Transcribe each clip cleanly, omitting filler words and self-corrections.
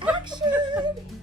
Action!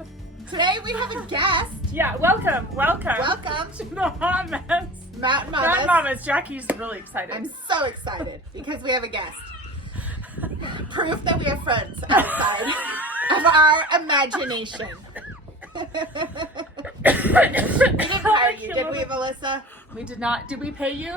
Today we have a guest. Yeah, welcome. Welcome to the Hot Mess. Mountain Mamas. Mountain Mamas. Jacqi's really excited. I'm so excited because we have a guest. Proof that we have friends outside of our imagination. We didn't hire you, did we, Melissa? We did not. Did we pay you?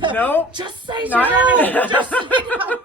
No. Just say Not no. yet. Just say no.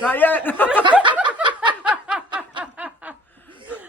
Not yet.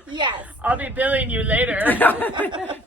Yes. I'll be billing you later.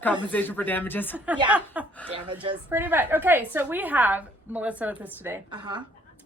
Compensation for damages. Yeah. Damages. Pretty much. Okay, so we have Melissa with us today Uh-huh.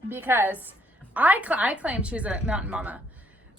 because I claim she's a mountain mama,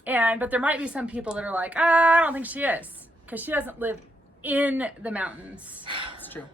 but there might be some people that are like, I don't think she is because she doesn't live in the mountains. It's true.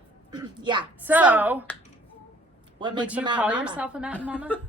Yeah. So What would makes you a call mountain yourself a mountain mama?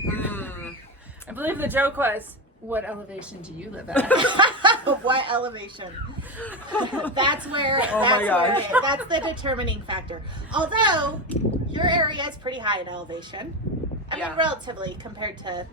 Mm. I believe the joke was, what elevation do you live at? mama? What elevation? That's where. Oh my gosh. That's the determining factor. Although your area is pretty high in elevation. I mean, Yeah. relatively compared to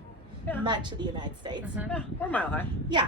Yeah. much of the United States. Mhm. Yeah, we're mile high. Yeah.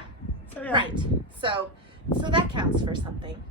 So yeah. Right. So that counts for something.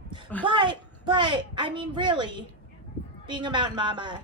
But I mean, really, being a mountain mama,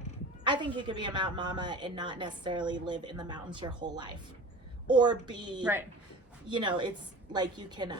I think you could be a mountain mama and not necessarily live in the mountains your whole life, or be Right. You know, it's like you can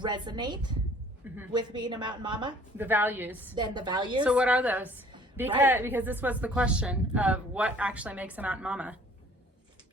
resonate Mhm. with being a mountain mama. The values. Then the values. So what are those? Right. Because this was the question of what actually makes a mountain mama.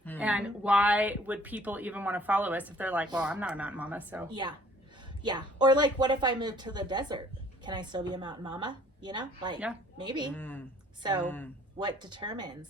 Mm. And why would people even want to follow us if they're like, well, I'm not a mountain mama, so. Yeah. Or like, what if I moved to the desert? Can I still be a mountain mama? You know, like Yeah. maybe. Mm. So Mm. what determines?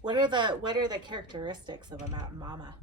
What are the characteristics of a mountain mama?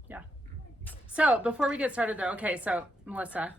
So before we get started though, okay, so Melissa,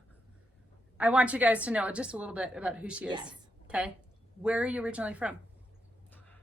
I want you guys to know just a little bit about who she is. Yes. Okay. Where are you originally from?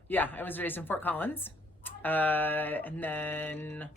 Yeah, I was raised in Fort Collins. And then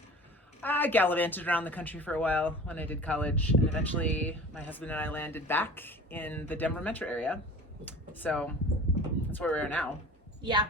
I gallivanted around the country for a while when I did college. And eventually my husband and I landed back in the Denver metro area. So that's where we are now. Yeah,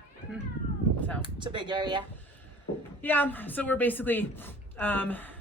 So it's a big area. yeah, so we're basically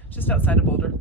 just outside of Boulder.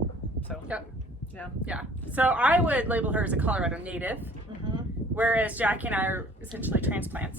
So Yep. yeah. Yeah. So I would label her as a Colorado native, Mm-hmm. whereas Jacqi and I are essentially transplants.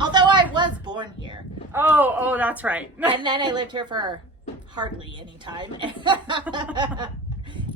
Although I was born here, Oh, that's right. and then I lived here for hardly any time.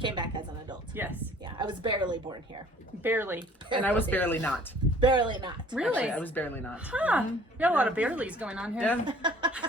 Came back as an adult. Yes. Yeah, I was barely born here. Barely. And I was barely not. Barely not. Really? Actually, I was barely not. Huh. You got a lot of barelys going on here. Yeah.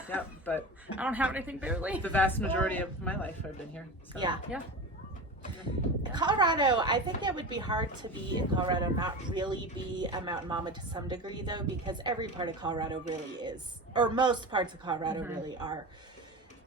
Yeah, but I don't have anything barely. the vast majority of my life I've been here. So. Yeah. Yeah. Colorado, I think it would be hard to be in Colorado, not really be a mountain mama to some degree, though, because every part of Colorado really is, or most parts of Colorado really are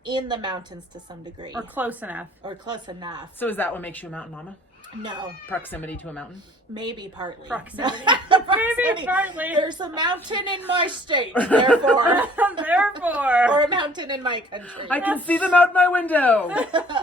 in the mountains to some degree, Or close enough. or close enough. So is that what makes you a mountain mama? No, Proximity to a mountain? maybe partly. Proximity. Proximity. Maybe partly. There's a mountain in my state, therefore, Therefore. or a mountain in my country. I can see them out my window.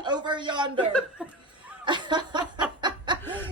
Over yonder.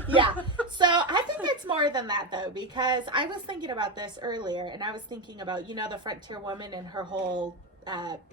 Yeah. So I think it's more than that, though, because I was thinking about this earlier, and I was thinking about, you know, the frontier woman and her whole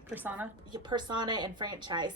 Persona. persona and franchise.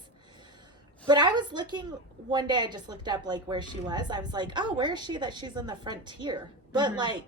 But I was looking one day, I just looked up like where she was. I was like, oh, where is she that she's in the frontier? But like,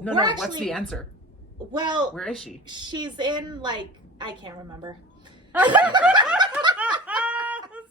No, we're what's the answer? Well, Where is she? she's in like, I can't remember.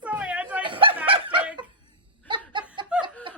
So anticlimactic.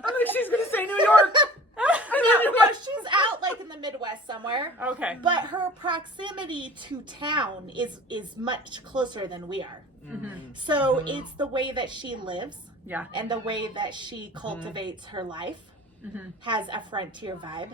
I'm like, she's going to say New York. No, she's out like in the Midwest somewhere. Okay. But her proximity to town is much closer than we are. Mm-hmm. So it's the way that she lives Yeah. and the way that she cultivates her life Mm-hmm. has a frontier vibe.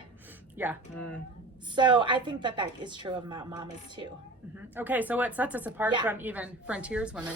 Yeah. Mm. So I think that is true of Mountain Mamas too. Mm-hmm. Okay, so what sets us apart Yeah. from even frontiers women?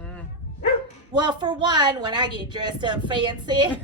Mm. Well, for one, when I get dressed up fancy,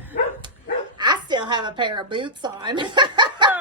I still have a pair of boots on. All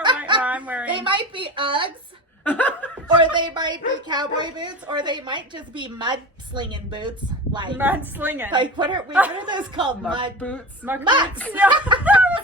right, well, I'm wearing. They might be Uggs, or they might be cowboy boots, or they might just be mud slinging boots. Like Mud slinging. what are those called? Mud boots. Muck Mucks. boots. Yeah.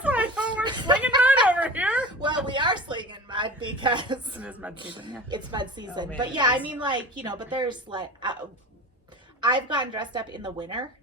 I thought we're slinging mud over here. Well, we are slinging mud because It is mud season, yeah. it's mud season. Oh, man, but it yeah, I is. mean, like, you know, but there's like, I've gotten dressed up in the winter,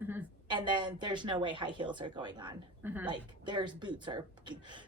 and then there's no way high heels are going on. Like, there's boots are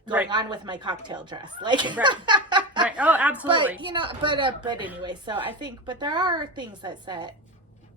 going on with my cocktail dress. Like, Right. Oh, absolutely. but you know, but anyway, so I think, but there are things that set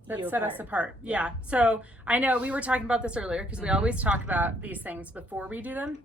us apart. Yeah. So I know we were talking about this earlier because we always talk about these things before we do them.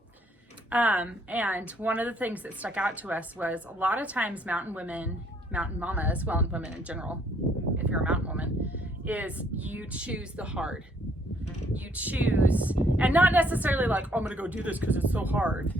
And one of the things that stuck out to us was a lot of times mountain women, mountain mamas, well, and women in general, if you're a mountain woman, is you choose the hard. You choose, and not necessarily like, oh, I'm going to go do this because it's so hard.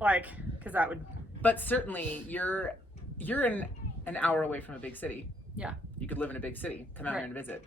Like, because that would. But certainly, you're an hour away from a big city. Yeah. You could live in a big city, come out here and visit.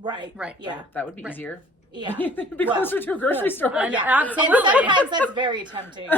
Right. Yeah. That would be easier. Yeah. Be closer to a grocery store. Yeah. Absolutely. And sometimes that's very tempting.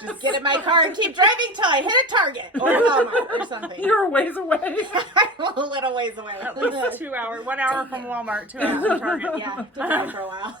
Just get in my car and keep driving till I hit a Target or a Walmart or something. You're a ways away. I'm a little ways away. At least 2 hours. 1 hour from Walmart, 2 hours from Target. Yeah, to drive for a while.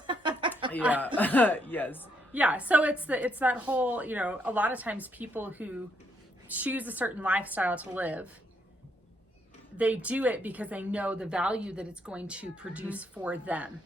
Yeah. Yes. Yeah, so it's that whole, you know, a lot of times people who choose a certain lifestyle to live, they do it because they know the value that it's going to produce for them.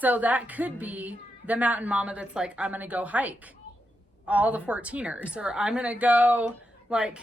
So that could be the mountain mama that's like, I'm going to go hike all the 14ers, or I'm going to go, like,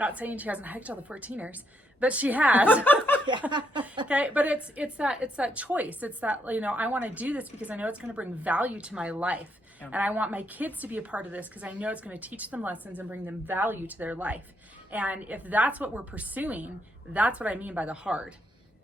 not saying she hasn't hiked all the 14ers, but she has. Yeah. Okay, but it's that choice. It's that, you know, I want to do this because I know it's going to bring value to my life. Yeah. And I want my kids to be a part of this because I know it's going to teach them lessons and bring them value to their life. And if that's what we're pursuing, that's what I mean by the hard.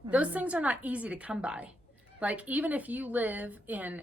Those things are not easy to come by. Like, even if you live in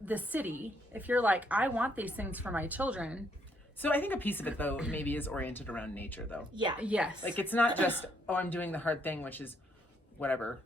the city, if you're like, I want these things for my children. So I think a piece of it, though, maybe is oriented around nature, though. Yeah. Yes. Like, it's not just, oh, I'm doing the hard thing, which is whatever.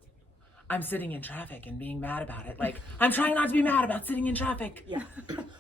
I'm sitting in traffic and being mad about it. Like, I'm trying not to be mad about sitting in traffic. Yeah.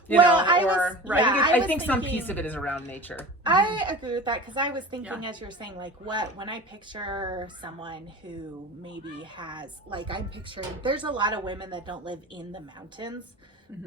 You Well, know, I was- or, yeah, right? I was think some thinking- piece of it is around nature. I agree with that because I was thinking as you were saying, like, when I picture someone who maybe has, like, I'm picturing, there's a lot of women that don't live in the mountains,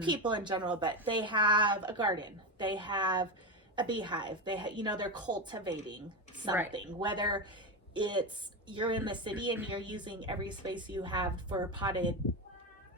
people in general, but they have a garden, they have a beehive, you know, they're cultivating something, whether it's you're in the city and you're using every space you have for potted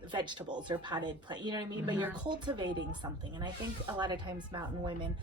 vegetables or potted plant, you know what I mean? But you're cultivating something. And I think a lot of times mountain women,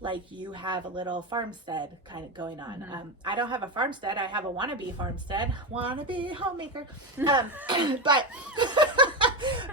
like, you have a little farmstead kind of going on. I don't have a farmstead. I have a wannabe farmstead, wannabe homemaker.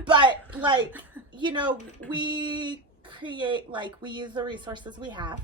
But like, you know, we create, like, we use the resources we have.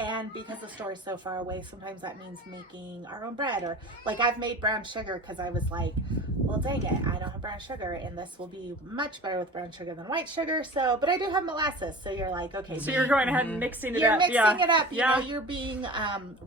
And because the store is so far away, sometimes that means making our own bread. Or, like, I've made brown sugar because I was like, well, dang it, I don't have brown sugar, and this will be much better with brown sugar than white sugar. So, but I do have molasses. So you're like, okay. So you're going ahead and mixing it You're up. mixing it up. You know, you're being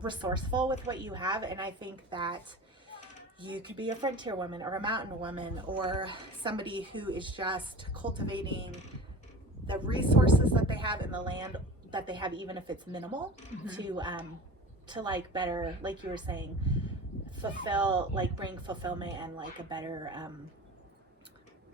resourceful with what you have. And I think that you could be a frontier woman or a mountain woman or somebody who is just cultivating the resources that they have in the land that they have, even if it's minimal, to like better, like you were saying, fulfill, like bring fulfillment and like a better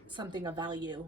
something of value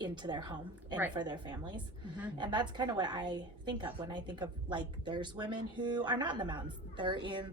into their home and for their families. And that's kind of what I think of when I think of, like, there's women who are not in the mountains, they're in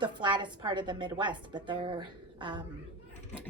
the flattest part of the Midwest, but they're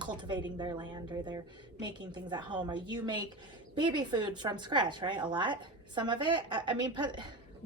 cultivating their land, or they're making things at home, or you make baby food from scratch, right? A lot, some of it, I mean,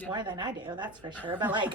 more than I do, that's for sure. But like,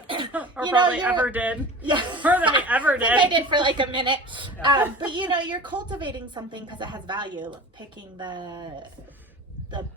or you probably know, ever did. Yeah, More than we ever did. I did for like a minute. But you know, you're cultivating something because it has value. Picking the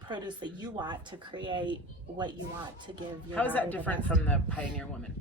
produce that you want to create what you want to give. Your How is that daughter the different best. from the pioneer woman,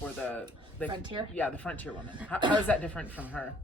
or the Frontier? Yeah, the frontier woman. How is that different from her?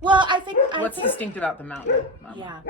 Well, I think What's distinct about the mountain mama? Yeah,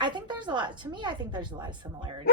I think there's a lot. To me, I think there's a lot of similarities.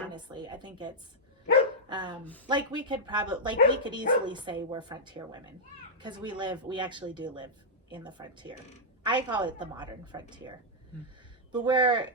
Honestly, I think it's like we could easily say we're frontier women because we actually do live in the frontier. I call it the modern frontier, but where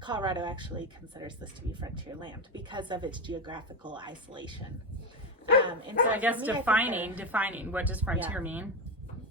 Colorado actually considers this to be frontier land because of its geographical isolation. And so I guess for me, defining what does frontier mean?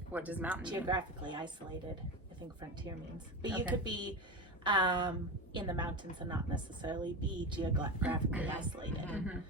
What does mountain mean? Geographically isolated, I think frontier means. But you Okay. could be in the mountains and not necessarily be geographically isolated.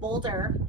Boulder,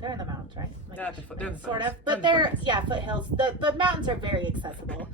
they're in the mountains, right? They're the sort of, foothills. but they're foothills. The mountains are very accessible.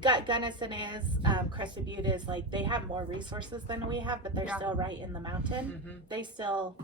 Gunnison is, Crested Butte is, like, they have more resources than we have, but they're still right in the mountain. They still,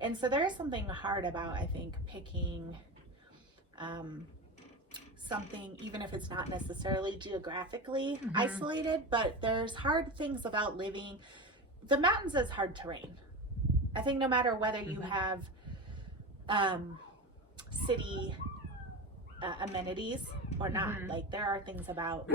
and so there is something hard about, I think, picking something, even if it's not necessarily geographically isolated, but there's hard things about living. The mountains is hard terrain. I think no matter whether you have city amenities or not, like, there are things about.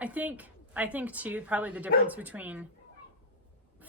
I think too, probably the difference between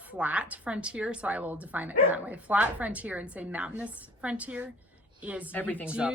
flat frontier, so I will define it that way, flat frontier and say mountainous frontier, is everything's up.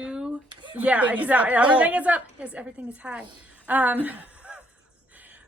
Yeah, exactly. Everything is up. Yes, everything is high.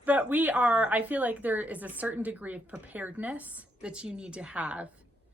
But I feel like there is a certain degree of preparedness that you need to have.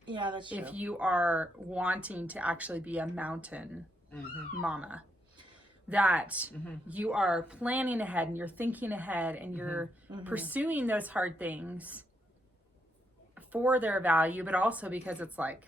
Yeah, that's true. If you are wanting to actually be a mountain mama, that you are planning ahead and you're thinking ahead and you're pursuing those hard things for their value, but also because it's like,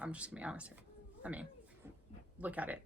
I'm just gonna be honest here. I mean, look at it.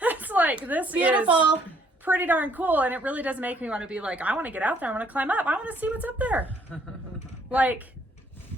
It's like, this beautiful, is pretty darn cool, and it really does make me want to be like, I want to get out there, I want to climb up, I want to see what's up there. Like,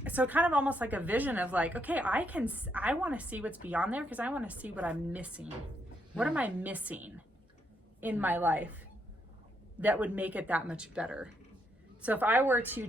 so kind of almost like a vision of like, okay, I want to see what's beyond there because I want to see what I'm missing. What am I missing in my life that would make it that much better? So if I were to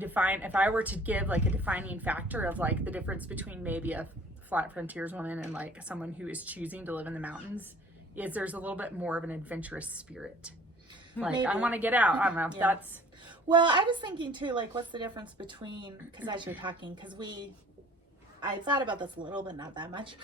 give like a defining factor of like the difference between maybe a flat frontiers woman and like someone who is choosing to live in the mountains, is there's a little bit more of an adventurous spirit. Like, maybe. I want to get out. I don't know if that's... Well, I was thinking too, like, what's the difference between, because as you're talking, I thought about this a little, but not that much.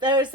There's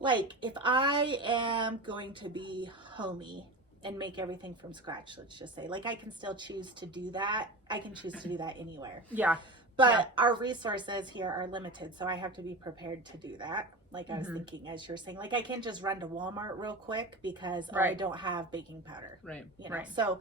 like, if I am going to be homey and make everything from scratch, let's just say, like, I can still choose to do that. I can choose to do that anywhere. Yeah. But our resources here are limited, so I have to be prepared to do that. Like I was thinking, as you're saying, like, I can't just run to Walmart real quick because I don't have baking powder. Right. You know? So,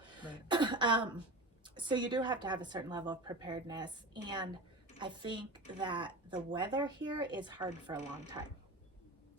so you do have to have a certain level of preparedness, and I think that the weather here is hard for a long time.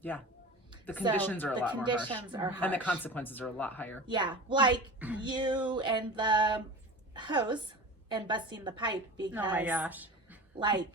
Yeah. The conditions are a lot more harsh. Are harsh. And the consequences are a lot higher. Yeah. Like you and the hose and busting the pipe because, oh my gosh, like,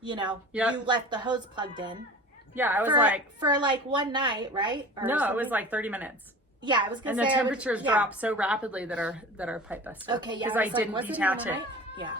you know, you left the hose plugged in. Yeah, I was for like one night, right? Or no, something? It was like 30 minutes. Yeah, I was gonna say. And the the temperatures dropped so rapidly that our pipe busted. Okay, yeah. Because I didn't detach it. Yeah.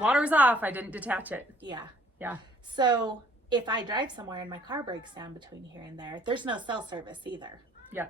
Water was off. I didn't detach it. Yeah. Yeah. So if I drive somewhere and my car breaks down between here and there, there's no cell service either. Yeah.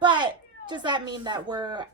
But does that mean that we're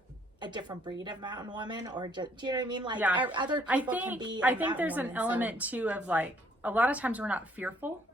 a different breed of mountain woman, or just, do you know what I mean? Like, other people can be. I think there's an element too of like, a lot of times we're not fearful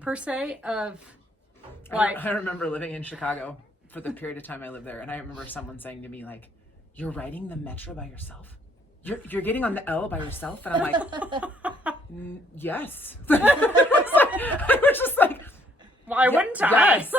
per se of like. I remember living in Chicago for the period of time I lived there, and I remember someone saying to me like, "You're riding the metro by yourself? You're getting on the L by yourself?" And I'm like, "Yes." I was just like, why wouldn't I? Yes.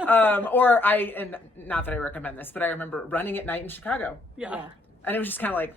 And not that I recommend this, but I remember running at night in Chicago. Yeah. And it was just kind of like,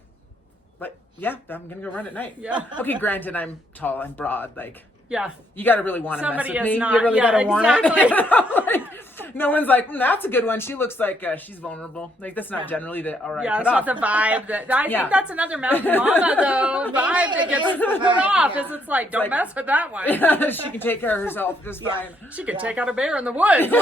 yeah, I'm going to go run at night. Yeah. Okay, granted, I'm tall, I'm broad, like, yeah, you got to really want to mess with me. Not, you really got to want it. exactly. You know? Like, no one's like, that's a good one. She looks like she's vulnerable. Like, that's not generally the all right. Yeah, it's not the vibe that I think that's another mountain mama though vibe that gets put off. Is it's like, don't mess with that one. Yeah, she can take care of herself just fine. She could take out a bear in the woods.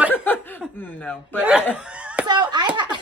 No, but so I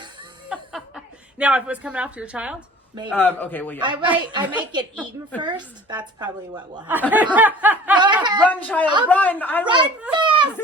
now if it was coming after your child. Maybe. Okay, well, yeah. I might get eaten first. That's probably what will happen. Run, child, run! Run fast!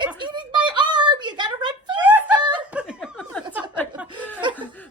It's eating my arm. You gotta run faster.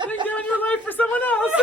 Lay down your life for someone else.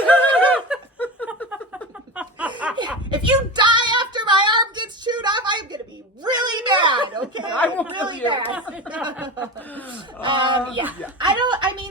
If you die after my arm gets chewed off, I am gonna be really mad. Okay, I will really kill you. mad.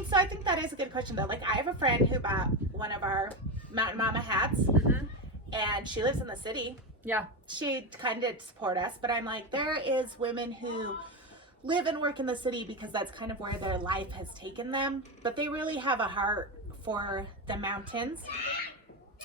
So I think that is a good question though. Like, I have a friend who bought one of our Mountain Mama hats, and she lives in the city. Yeah. She kind of did support us, but I'm like, there is women who live and work in the city because that's kind of where their life has taken them, but they really have a heart for the mountains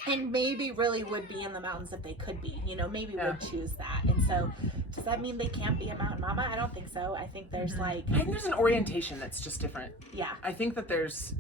and maybe really would be in the mountains if they could be, you know, maybe would choose that. And so does that mean they can't be a mountain mama? I don't think so. I think there's like, I think there's an orientation that's just different. yeah, I think that there's,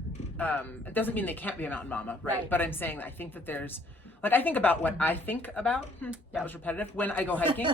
it doesn't mean they can't be a mountain mama, right? But I'm saying I think that there's, like, I think about what I think about, that was repetitive, when I go hiking.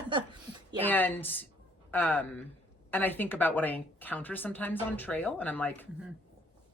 And I think about what I encounter sometimes on trail, and I'm like,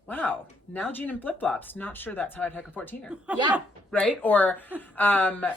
wow, Nalgene and flip-flops, not sure that's how I'd hike a 14er. yeah, Right? Or,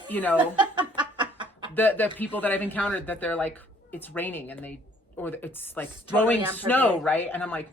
you know, the people that I've encountered that they're like, it's raining and it's like throwing totally snow, unprepared. right? And I'm like,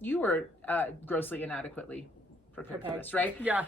you were grossly inadequately prepared for this, right? Yeah.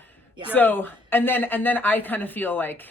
So, and then I kind of feel like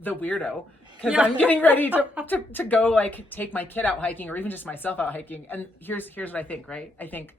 the weirdo because I'm getting ready to go like take my kid out hiking or even just myself out hiking. And here's what I think, right? I think,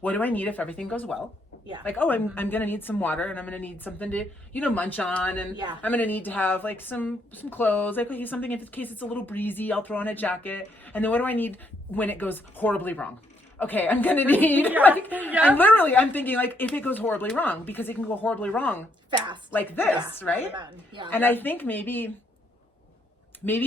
what do I need if everything goes well? yeah, Like, oh, I'm going to need some water and I'm going to need something to, you know, munch on. And I'm going to need to have like some clothes, like something in case it's a little breezy, I'll throw on a jacket. And then what do I need when it goes horribly wrong? Okay, I'm going to need, and literally I'm thinking like, if it goes horribly wrong, because it can go horribly wrong fast, like this, right? Yeah. And I think maybe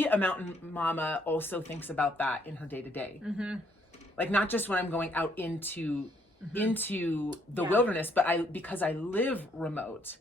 a mountain mama also thinks about that in her day to day. Like not just when I'm going out into the wilderness, but because I live remote,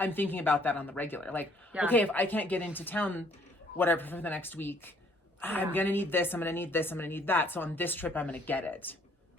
I'm thinking about that on the regular. Like, okay, if I can't get into town, whatever, for the next week, I'm going to need this, I'm going to need this, I'm going to need that. So on this trip, I'm going to get it.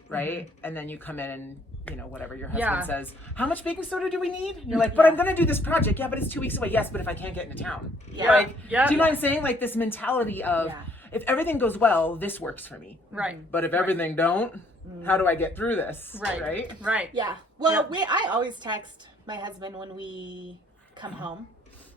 Right. And then you come in and, you know, whatever your husband says, how much baking soda do we need? And you're like, but I'm going to do this project. Yeah, but it's 2 weeks away. Yes, but if I can't get into town. Like, do you know what I'm saying? Like this mentality of, if everything goes well, this works for me. Right. But if everything don't, how do I get through this? Right. Yeah. Well, I always text my husband when we come home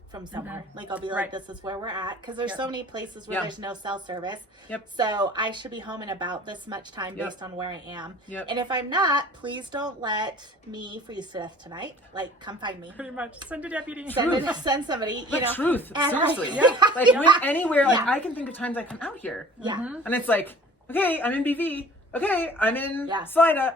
from somewhere. Like I'll be like, this is where we're at. Because there's so many places where there's no cell service. So I should be home in about this much time based on where I am. And if I'm not, please don't let me freeze to death tonight. Like, come find me. Pretty much. Send a deputy. Send somebody. But you know. truth, And seriously. Like when anywhere, like I can think of times I come out here. And it's like, okay, I'm in BV. Okay, I'm in Salida.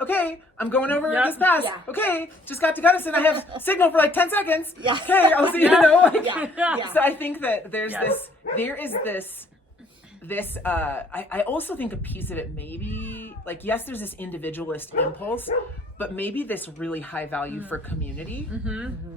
Okay, I'm going over this pass. Okay, just got to Gunnison. I have signal for like 10 seconds. Okay, I'll see you. You know. Like, so I think that there is this. I also think a piece of it maybe like yes, there's this individualist impulse, but maybe this really high value for community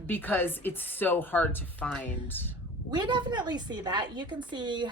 because it's so hard to find. We definitely see that. You can see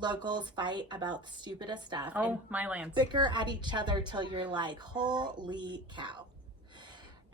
locals fight about the stupidest stuff. Oh, my lands. Bicker at each other till you're like, holy cow.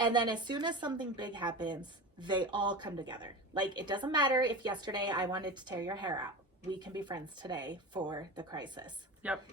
And then as soon as something big happens, they all come together. Like, it doesn't matter if yesterday I wanted to tear your hair out. We can be friends today for the crisis.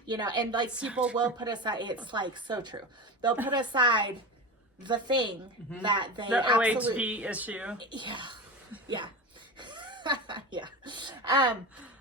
You know, and like people will put aside, it's like so true. They'll put aside the thing that they the absolutely... OHV issue.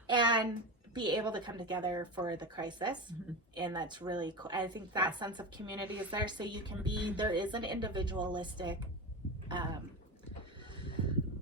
And be able to come together for the crisis. And that's really cool. I think that sense of community is there. So you can be, there is an individualistic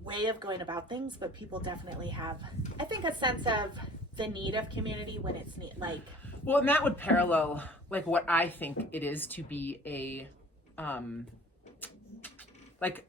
way of going about things, but people definitely have, I think, a sense of the need of community when it's like. Well, and that would parallel like what I think it is to be a, like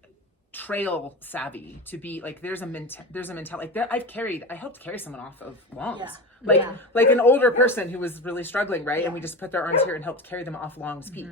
trail savvy, to be like there's a mentality like that. I helped carry someone off of Longs, like an older person who was really struggling, right? And we just put their arms here and helped carry them off Longs Peak,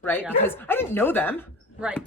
right? Because I didn't know them, right?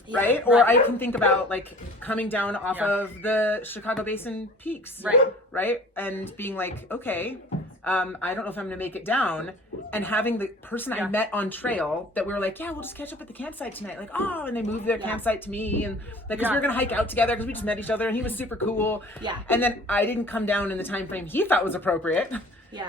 Or I can think about like coming down off of the Chicago Basin peaks, right? And being like, okay, I don't know if I'm gonna make it down, and having the person I met on trail that we were like, yeah, we'll just catch up at the campsite tonight, like, oh, and they moved their campsite to me, and like, cause we were gonna hike out together because we just met each other, and he was super cool, and then I didn't come down in the time frame he thought was appropriate,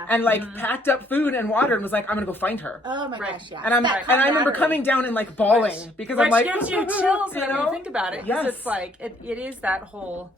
and like packed up food and water and was like, I'm gonna go find her. Oh my gosh, and I remember coming down and like bawling because I'm like, gives you chills when you think about it, because it's like it is that whole.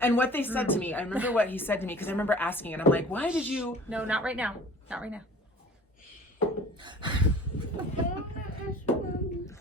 And what they said to me, I remember what he said to me, because I remember asking, and I'm like, why did you... No, not right now. Not right now.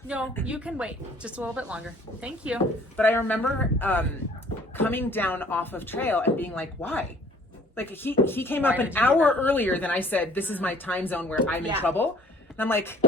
No, you can wait just a little bit longer. Thank you. But I remember coming down off of trail and being like, why? Like, he came up an hour earlier than I said, this is my time zone where I'm in trouble. And I'm like,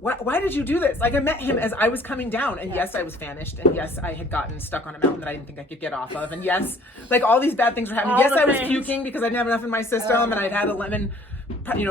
why did you do this? Like, I met him as I was coming down, and yes, I was famished, and yes, I had gotten stuck on a mountain that I didn't think I could get off of, and yes, like, all these bad things were happening. Yes, I was puking because I didn't have enough in my system, and I'd had a lemon,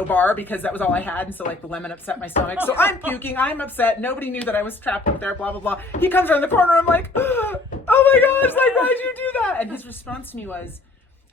bar because that was all I had, and so, like, the lemon upset my stomach. So I'm puking, I'm upset, nobody knew that I was trapped up there, blah, blah, blah. He comes around the corner, I'm like, oh my gosh, like, why'd you do that? And his response to me was,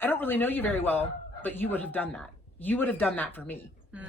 I don't really know you very well, but you would have done that. You would have done that for me. Yeah.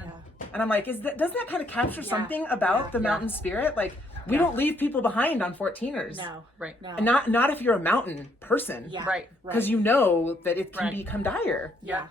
And I'm like, doesn't that kind of capture something about the mountain spirit? Like, we don't leave people behind on 14ers. No. Right. No. And not if you're a mountain person. Yeah. Right. Because you know that it can become dire. Yeah.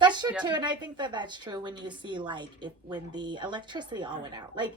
That's true too, and I think that's true when you see like when the electricity all went out, like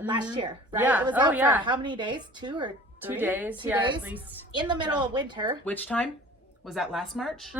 last year, right? Yeah. It was out for how many days? 2 or 3? 2 days. 2 yeah, days? at least. In the middle of winter. Which time? Was that last March?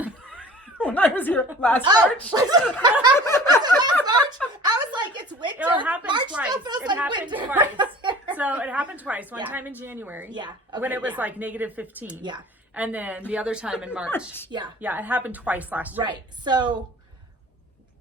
When I was here last Oh, March? was it last March? I was like, it's winter. It happened March twice. still feels It like happened winter. twice. So it happened twice. One time in January. Yeah. when Okay, it was like negative 15. Yeah. And then the other time in March. Yeah. Yeah, it happened twice last year. Right. So,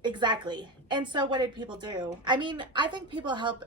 exactly. And so what did people do? I mean, I think people help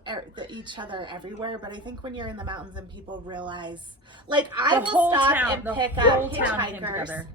each other everywhere, but I think when you're in the mountains and people realize, like, I will stop and pick up hitchhikers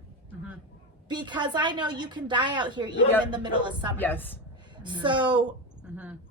because I know you can die out here even in the middle of summer. Yes. So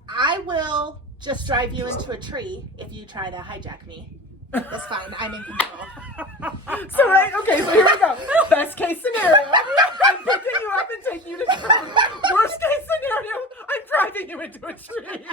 I will just drive you into a tree if you try to hijack me. That's fine. I'm in control. So okay, so here we go. Best case scenario, I'm picking you up and taking you to town. Worst case scenario, I'm driving you into a tree.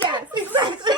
Yes, exactly.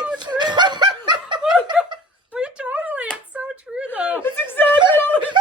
It's so true though. It's exactly what it is.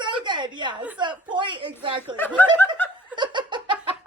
So good, yeah. So point exactly.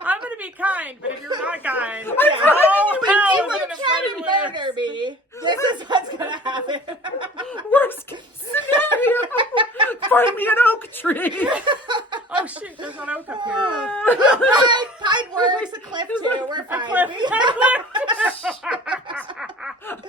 I'm gonna be kind, but if you're not kind, If gonna you try to murder me, this is what's gonna happen. Worst case scenario, find me an oak tree. Oh shoot, there's an oak up here. Pine works, a cliff too. We're fine.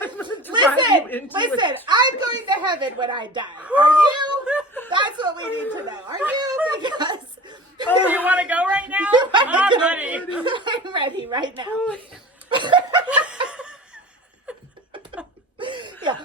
Listen, I'm going to heaven when I die. Are you? That's what we need to know. Are you? Because Oh, you want to go right now? I'm ready. I'm ready right now. Yeah.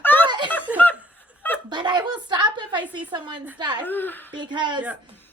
But I will stop if I see someone stuck because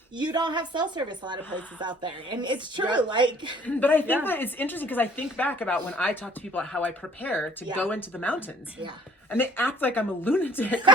you don't have cell service a lot of places out there. And it's true. Like, but I think that it's interesting because I think back about when I talk to people about how I prepare to go into the mountains. Yeah. And they act like I'm a lunatic.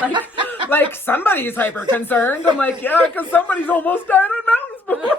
Like somebody's hyper concerned. I'm like, yeah, because somebody's almost died on mountains before.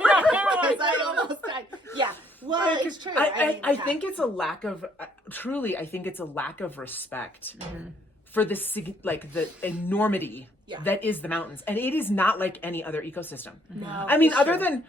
Because I almost died. Yeah. Well, it's true. I think it's a lack of, truly, I think it's a lack of respect for the enormity that is the mountains. And it is not like any other ecosystem. No, I mean, other than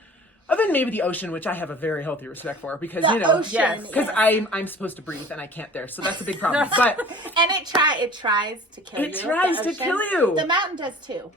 maybe the ocean, which I have a very healthy respect for because, because I'm supposed to breathe and I can't there. So that's a big problem. But and it tries to kill you. It tries to kill you. The mountain does too.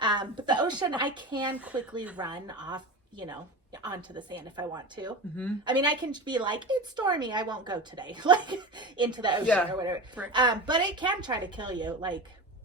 But the ocean, I can quickly run off, onto the sand if I want to. I mean, I can be like, it's stormy, I won't go today, like into the ocean or whatever. Right. But it can try to kill you,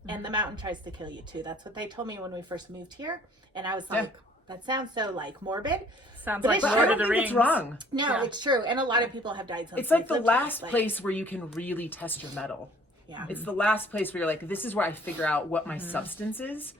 and the mountain tries to kill you too. That's what they told me when we first moved here, and I was like, that sounds so morbid. Sounds but like I Lord don't of the think Rings. it's wrong. No, it's true, and a lot of people have died. It's like the last place where you can really test your mettle. Yeah, it's the last place where you're like, this is where I figure out what my substance is.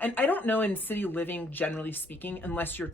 And I don't know in city living, generally speaking, unless you're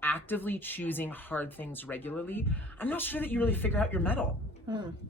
actively choosing hard things regularly, I'm not sure that you really figure out your mettle.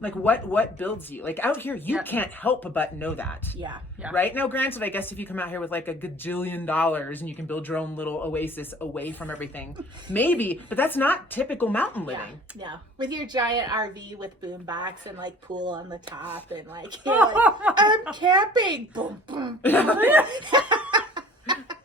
Like what builds you? Like out here, you can't help but know that. Yeah. Right? Now, granted, I guess if you come out here with like $1 gajillion and you can build your own little oasis away from everything, maybe, but that's not typical mountain living. Yeah. With your giant RV with boombox and like pool on the top and you're like, I'm camping. Boom, boom, boom.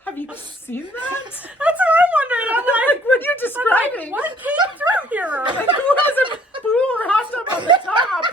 Have you seen that? That's what I'm wondering. I'm like, what are you describing? What came through here? Like, who has a pool or hot tub on the top?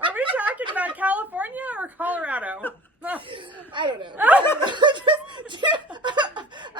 Are we talking about California or Colorado? I don't know.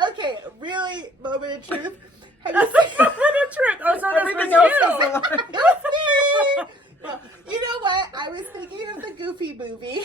Okay, really, moment of truth. Have you seen Moment of truth. Oh, so everything this was else you. is a lie? It was me. Well, you know what? I was thinking of the Goofy movie.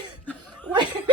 Where he goes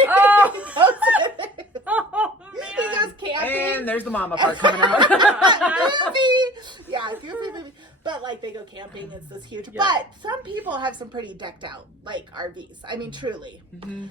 Oh, he man. goes camping And there's the mama part coming out. Goofy. Yeah, goofy movie. But like they go camping, it's this huge. Yeah. But some people have some pretty decked out like RVs. I mean, truly. Mm-hmm.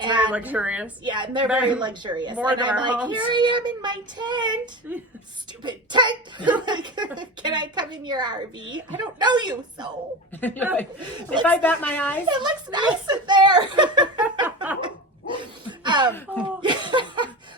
It's very luxurious. Yeah, and they're very luxurious. More and than I'm our like, homes. here I am in my tent. Stupid tent. Like, can I come in your RV? I don't know you, so. You're like, if I bat my eyes. It looks nice in there.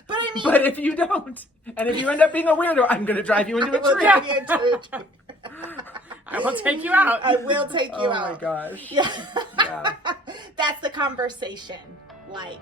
But I mean, But if you don't, and if you end up being a weirdo, I'm going to drive you into a will tree. drive you into a tree. I will take you out. I will take you Oh out. my gosh. Yeah. Yeah. That's the conversation. Like,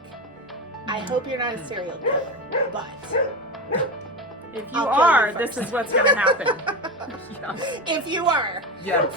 I hope you're not a serial killer, but If you I'll kill are, you this first. is what's going to happen. if you are, Yeah.